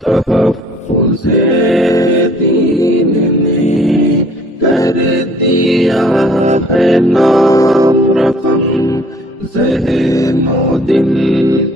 تحفظ دین نے کر دیا ہے نام رقم، ذہن و دل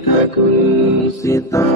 کا کل ستا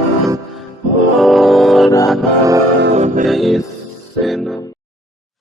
ہو رہا ہے اس سے نم۔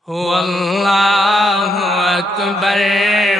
هو اللہ اکبر،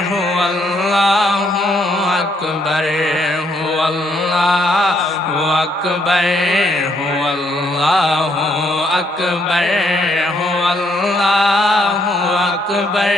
هو اللہ اکبر، هو اللہ اکبر، هو اللہ اکبر، هو اللہ اکبر،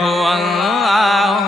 هو اللہ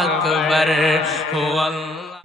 اکبر، هو اللہ۔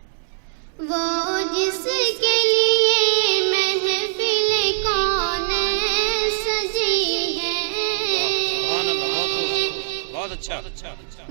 وہ جس کے لیے محفل کون سجی ہے،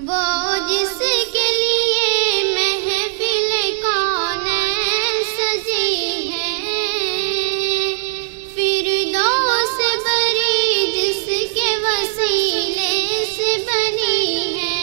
وہ جس کے لیے محفل کون سجی ہے، فردوس بری جس کے وسیلے سے بنی ہے،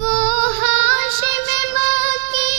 وہ ہاشم مکی،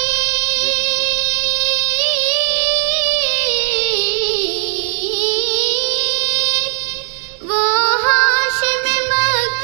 وہ ہاشم مکی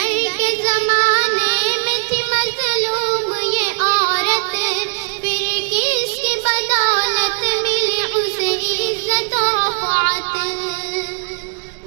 در کے زمانے میں تھی مظلوم یہ عورت، پھر کس کی بدولت ملی اسے عزت و رفعت،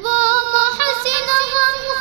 وہ محسن غمخوار،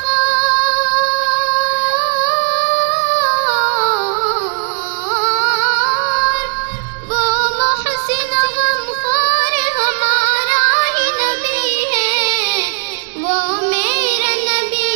وہ محسن غمخوار ہمارا ہی نبی ہے، وہ میرا نبی،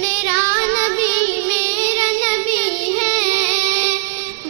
میرا نبی، میرا نبی ہے،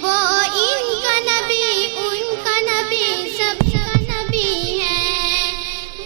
وہ ان کا نبی، ان کا نبی، سب کا نبی ہے،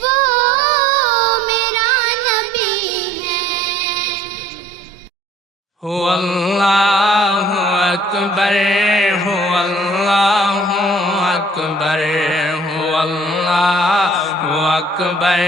وہ میرا نبی ہے۔ هو اللہ اکبر، هو اللہ اکبر، هو اللہ اکبر،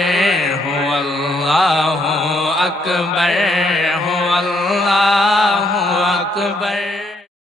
هو اللہ اکبر، هو اللہ اکبر۔